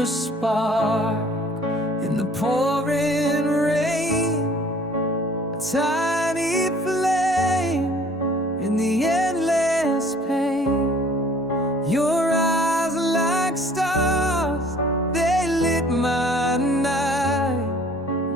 found a spark in the pouring rain, a tiny flame in the endless pain. Your eyes are like stars, they lit my night.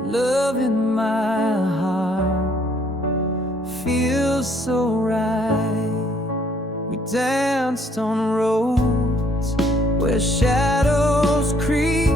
Love in my heart feels so right. We danced on roads where shadows creep,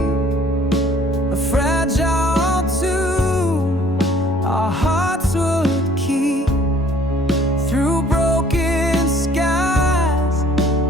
a fragile tune our hearts would keep. Through broken skies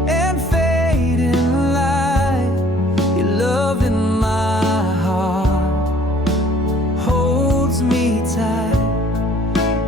and fading light, your love in my heart holds me tight.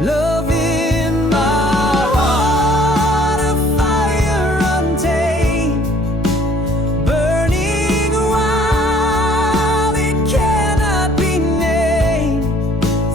Love in my heart, a fire untamed, burning wild, it cannot be named.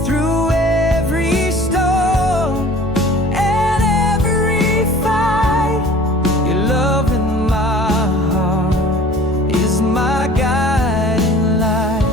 Through every storm and every fight, your love in my heart is my guiding light.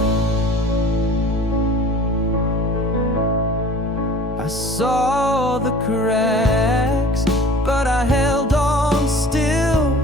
I saw the cracks, but I held on still,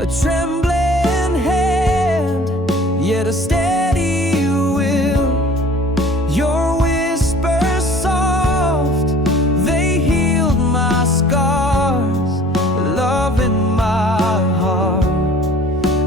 a trembling hand, yet a steady will. Your whispers soft, they healed my scars. Love in my heart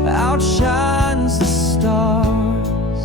outshines the stars.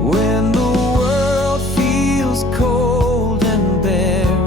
When the world feels cold and bare,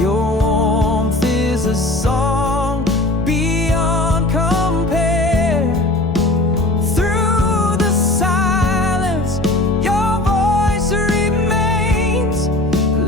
your warmth is a song beyond compare. Through the silence, your voice remains.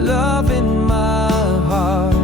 Love in my heart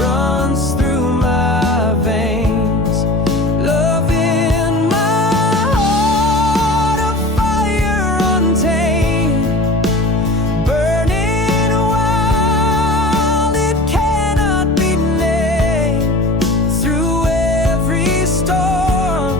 runs through my veins. Love in my heart, a fire untamed, burning wild, it cannot be named. Through every storm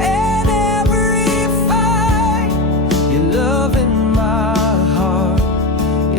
and every fight, your love in my heart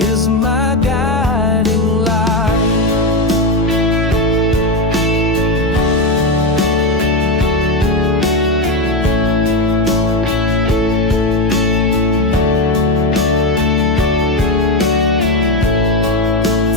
is my guiding light.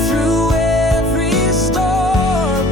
Through every storm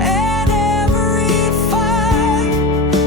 and every fight,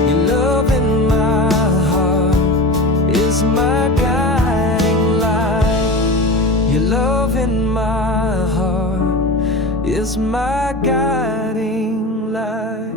your love in my heart is my guiding light. Your love in my heart is my guiding light.